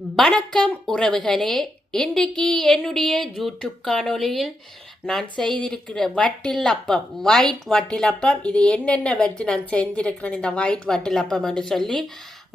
வணக்கம் உறவுகளே. இன்றைக்கு என்னுடைய யூடியூப் காணொளியில் நான் செய்திருக்கிற வட்டில் அப்பம், ஒயிட் வட்டில் அப்பம், இது என்னென்ன வச்சு நான் செஞ்சிருக்கிறேன் இந்த ஒயிட் வட்டில் அப்பம் என்று சொல்லி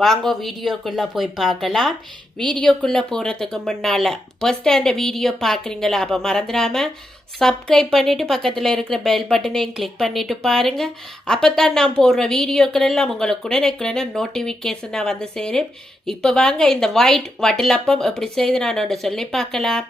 வாங்க வீடியோக்குள்ளே போய் பார்க்கலாம். வீடியோக்குள்ளே போகிறதுக்கு முன்னால் ஃபஸ்ட்டு அந்த வீடியோ பார்க்குறீங்களா? அப்போ மறந்துடாமல் சப்ஸ்கிரைப் பண்ணிவிட்டு பக்கத்தில் இருக்கிற பெல் பட்டனையும் கிளிக் பண்ணிவிட்டு பாருங்கள். அப்போ தான் நான் போடுற வீடியோக்கள் எல்லாம் உங்களுக்கு உடனே நோட்டிஃபிகேஷனாக வந்து சேரும். இப்போ வாங்க இந்த ஒயிட் வட்டிலப்பம் எப்படி செய்து நான் சொல்லி பார்க்கலாம்.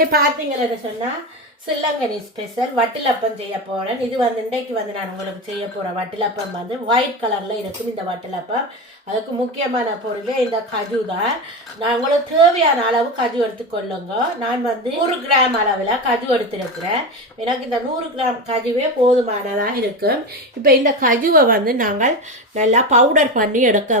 பார்த்தீங்களா சொன்னால் சில்லங்கனி ஸ்பெஷல் வட்டிலப்பம் செய்ய போகிறேன். இது இன்றைக்கு நான் உங்களுக்கு செய்ய போகிறேன் வட்டிலப்பம் ஒயிட் கலரில் இருக்கும். இந்த வட்டிலப்பம் அதுக்கு முக்கியமான பொருள் இந்த கஜு தான். நான் உங்களுக்கு தேவையான அளவு கஜு எடுத்துக்கொள்ளுங்க. நான் 100 கிராம் அளவில் கஜு எடுத்துருக்கிறேன். எனக்கு இந்த 100 கிராம் கஜுவே போதுமானதாக இருக்கும். இப்போ இந்த கஜுவை நாங்கள் நல்லா பவுடர் பண்ணி எடுக்க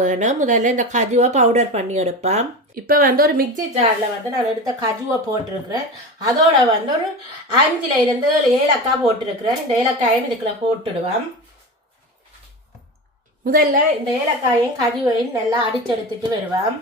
வேணும். முதல்ல இந்த கஜுவை பவுடர் பண்ணி எடுப்போம். இப்போ ஒரு மிக்சி ஜாரில் நான் எடுத்த கஜுவை போட்டிருக்கிறேன். அதோட ஒரு 5 to 7 ஏலக்காய் போட்டிருக்கிறேன். இந்த ஏலக்காயும் இதுக்குள்ள போட்டுடுவோம். முதல்ல இந்த ஏலக்காயையும் கஜுவையும் நல்லா அடிச்செடுத்துட்டு வருவோம்.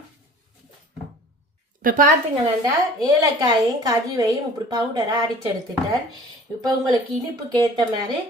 இப்போ பார்த்தீங்கன்னா ஏலக்காயையும் கஜுவையும் இப்படி பவுடராக அடிச்செடுத்துட்டேன். இப்போ உங்களுக்கு இனிப்புக்கு ஏற்ற மாதிரி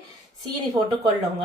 சீனி போட்டு கொள்ளுங்க.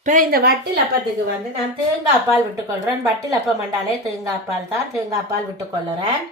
இப்போ இந்த வட்டிலப்பத்துக்கு நான் தேங்காய் பால் விட்டுக்கொள்கிறேன். வட்டிலப்பம் பண்ணாலே தேங்காய் பால் தான். தேங்காய் பால் விட்டுக்கொள்ளுறேன்.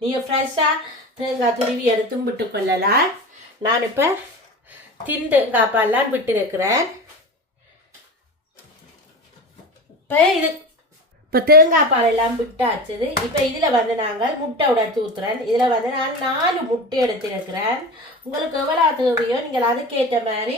நீங்கள் ஃப்ரெஷ்ஷாக தேங்காய் துருவி எடுத்தும் விட்டுக்கொள்ளலாம். நான் இப்போ தேங்காய் பால்லாம் விட்டுருக்கிறேன். இப்போ தேங்காய் பால் எல்லாம் விட்டாச்சுது. இப்போ இதில் நாங்கள் முட்டை உடைச்சி ஊற்றுறேன். இதில் நான் 4 முட்டை எடுத்துருக்கிறேன். உங்களுக்கு எவ்வளோ தேவையோ நீங்கள் அதுக்கேற்ற மாதிரி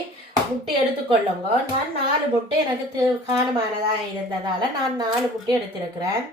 முட்டை எடுத்துக்கொள்ளுங்க. நான் 4 முட்டை எனக்கு காரணமானதாக இருந்ததால் நான் 4 முட்டை எடுத்திருக்கிறேன்.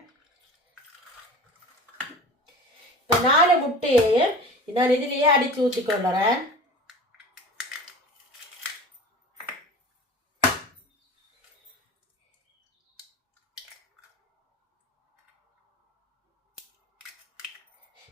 இப்போ 4 முட்டையையும் நான் இதிலேயே அடித்து ஊற்றிக்கொள்ளுறேன்.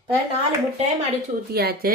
இப்போ 4 முட்டையும் அடித்து ஊற்றியாச்சு.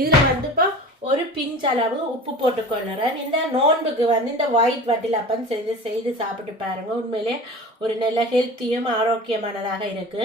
இதில் இப்போ ஒரு பிஞ்ச் அளவு உப்பு போட்டுக்கொள்ளுறேன். இந்த நோன்புக்கு இந்த ஒயிட் வட்டிலப்பம் செய்து சாப்பிட்டு பாருங்க. உண்மையிலே ஒரு நல்ல ஹெல்த்தியும் ஆரோக்கியமானதாக இருக்கு.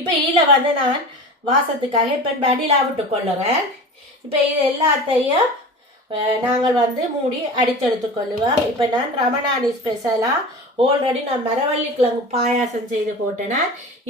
இப்போ இதில் நான் வாசத்துக்காக இப்போ வடிலா விட்டு கொள்ளுறேன். இப்போ இது எல்லாத்தையும் நாங்கள் மூடி அடித்தெடுத்துக்கொள்ளுவோம். இப்போ நான் ரமணானி ஸ்பெஷலாக ஆல்ரெடி நான் மரவள்ளி கிழங்கு பாயாசம் செய்து போட்டேன்னா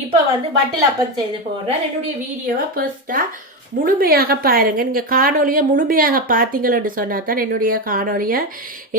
இப்போ வட்டிலப்பம் செய்து போடுறேன். என்னுடைய வீடியோவை ஃபர்ஸ்ட்டாக முழுமையாக பாருங்கள். நீங்கள் காணொலியை முழுமையாக பார்த்தீங்கன்னு சொன்னால் தான் என்னுடைய காணொலியை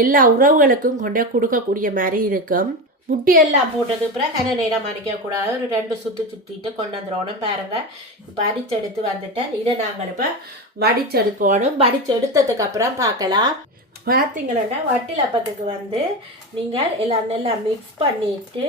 எல்லா உறவுகளுக்கும் கொண்டே கொடுக்கக்கூடிய மாதிரி இருக்கும். முட்டி எல்லாம் போட்டது அப்புறம் கன நேரம் அடிக்கக்கூடாது. ஒரு 2 சுற்று சுற்றிட்டு கொண்டு வந்துடணும். பாருங்கள் இப்போ அடிச்செடுத்து வந்துட்டேன். இதை நாங்கள் இப்போ வடிச்செடுக்கணும். வடிச்செடுத்ததுக்கு அப்புறம் பார்க்கலாம். பார்த்தீங்களா வட்டிலப்பத்துக்கு நீங்கள் எல்லாம் நல்லா மிக்ஸ் பண்ணிட்டு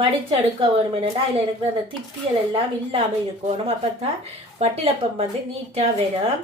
வடிச்செடுக்க வேணும். என்னென்னா அதில் இருக்கிற அந்த திப்பியல் எல்லாம் இல்லாமல் இருக்கணும். அப்போ தான் வட்டிலப்பம் நீட்டாக வரும்.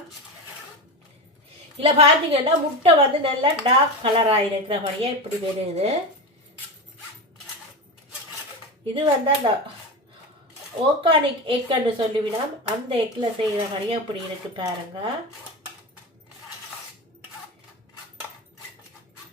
இல்லை பார்த்தீங்கன்னா முட்டை நல்லா டார்க் கலராக இருக்கிறபடியாக இப்படி வருது. இது அந்த ஓர்கானிக் எக்குன்னு சொல்லிவிடும். அந்த எக்கில் செய்கிறபடியாக இப்படி இருக்கு பாருங்க.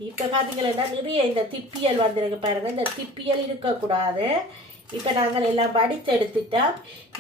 இப்போ பார்த்தீங்கன்னா நிறைய இந்த திப்பியல் வந்திருக்கு பாருங்க. இந்த திப்பியல் இருக்கக்கூடாது. இப்போ நாங்கள் எல்லாம் படித்து எடுத்துட்டோம்.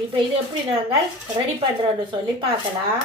இப்போ இது எப்படி நாங்கள் ரெடி பண்ணுறோன்னு சொல்லி பார்க்கலாம்.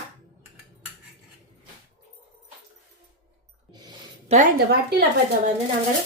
இப்போ இந்த வட்டிலப்பத்தை நாங்கள்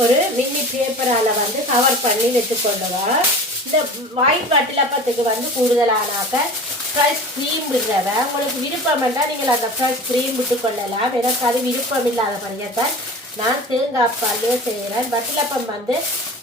ஒரு மின்னி பேப்பரால் கவர் பண்ணி வச்சுக்கொள்ளுவோம். இந்த ஒயிட் வட்டிலப்பத்துக்கு கூடுதலானாக்க ஃப்ரெஷ் க்ரீம் விடுறவ உங்களுக்கு விருப்பம் என்றால் நீங்கள் அந்த ஃப்ரெஷ் க்ரீம் விட்டுக்கொள்ளலாம். எனக்கு அது விருப்பம் இல்லாத படியத்தான் நான் தேங்காய் பால்லே செய்கிறேன். வட்டிலப்பம்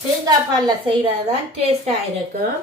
தேங்காய் பாலில் செய்கிறது தான் டேஸ்டாக இருக்கும்.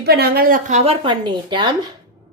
இப்போ நாங்கள் இதை கவர் பண்ணிட்டோம்.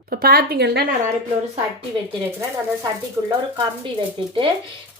இப்போ பார்த்தீங்கன்னா நான் அடுப்பில் ஒரு சட்டி வச்சுருக்கிறேன். அந்த சட்டிக்குள்ளே ஒரு கம்பி வச்சுட்டு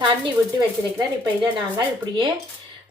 தண்ணி விட்டு வச்சுருக்கிறேன். இப்போ இதை நாங்கள் இப்படியே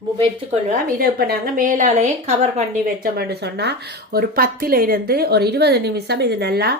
வச்சுக்கொள்வோம். இதை இப்போ நாங்கள் மேலாலேயே கவர் பண்ணி வச்சோம்னு சொன்னால் ஒரு 10 to 20 நிமிஷம் இது நல்லா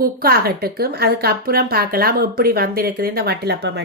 குக் ஆகட்டுக்கும். அதுக்கப்புறம் பார்க்கலாம் எப்படி வந்திருக்குது இந்த வட்டிலப்பம்.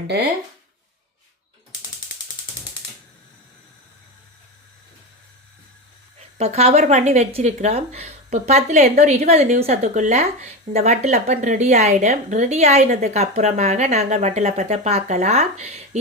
இப்போ கவர் பண்ணி வச்சிருக்கிறோம். இப்போ 10 to 20 நிமிஷத்துக்குள்ளே இந்த வட்டிலப்பம் ரெடி ஆகிடும். ரெடி ஆகினதுக்கு அப்புறமாக நாங்கள் வட்டிலப்பத்தை பார்க்கலாம்.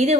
இது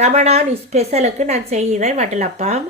ரமணான் ஸ்பெஷலுக்கு நான் செய்கிறேன் வட்டிலப்பம்.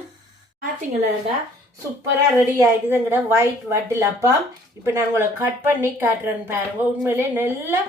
பார்த்தீங்களா சூப்பராக ரெடி ஆகிடுது எங்கட ஒயிட் வட்டில் அப்பம். இப்போ நான் உங்களை கட் பண்ணி காட்டுறேன்னு பாருங்க. உண்மையிலே நல்ல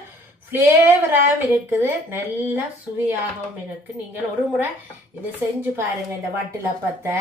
ஃப்ளேவராகவும் இருக்குது, நல்லா சுவையாகவும் இருக்குது. நீங்கள் ஒரு முறை இதை செஞ்சு பாருங்கள். இந்த வட்டில் அப்பத்தை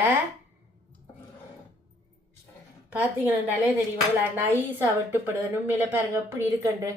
பார்த்தீங்கன்னாலே தெரியும் இவ்வளோ நைஸாக வெட்டுப்படுது. உண்மையில பாருங்க எப்படி இருக்குண்டு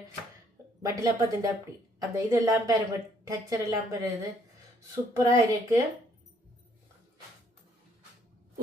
வட்டில் அப்பத்தின் அப்படி அந்த இதெல்லாம் பாருங்க, டச்சர் எல்லாம் பெறுது, சூப்பராக இருக்குது.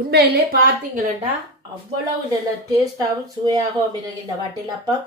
உண்மையிலே பார்த்தீங்களா அவ்வளவு நல்ல டேஸ்டாகவும் சுவையாகவும் இருக்கு இந்த வட்டிலப்பம்.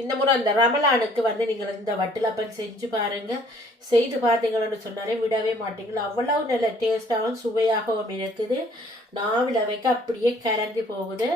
இந்த முறை அந்த ரமலானுக்கு வந்து நீங்கள் இந்த வட்டிலப்பம் செஞ்சு பாருங்க. செய்து பார்த்தீங்கன்னு சொன்னாலே விடவே மாட்டீங்களா, அவ்வளவு நல்ல டேஸ்டாகவும் சுவையாகவும் இருக்குது. நாவில் வைக்க அப்படியே கரைஞ்சி போகுது.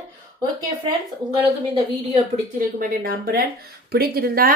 ஓகே ஃப்ரெண்ட்ஸ், உங்களுக்கும் இந்த வீடியோ பிடிச்சிருக்குமென்னு நம்புகிறேன். பிடிச்சிருந்தா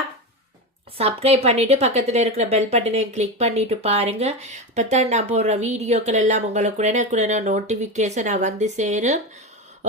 சப்ஸ்கிரைப் பண்ணிவிட்டு பக்கத்தில் இருக்கிற பெல் பட்டனை கிளிக் பண்ணிவிட்டு பாருங்கள். அப்போ தான் நான் போடுற வீடியோக்கள் எல்லாம் உங்களுக்கு உடனே நோட்டிஃபிகேஷன் வந்து சேரும்.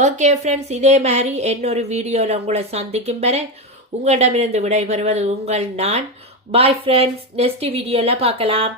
ஓகே ஃப்ரெண்ட்ஸ், இதே மாதிரி இன்னொரு வீடியோவில் உங்களை சந்திக்கும் வரை உங்களிடமிருந்து விடைபெறுவது உங்கள் நான். பாய் ஃப்ரெண்ட்ஸ், நெக்ஸ்ட் வீடியோவில் பார்க்கலாம்.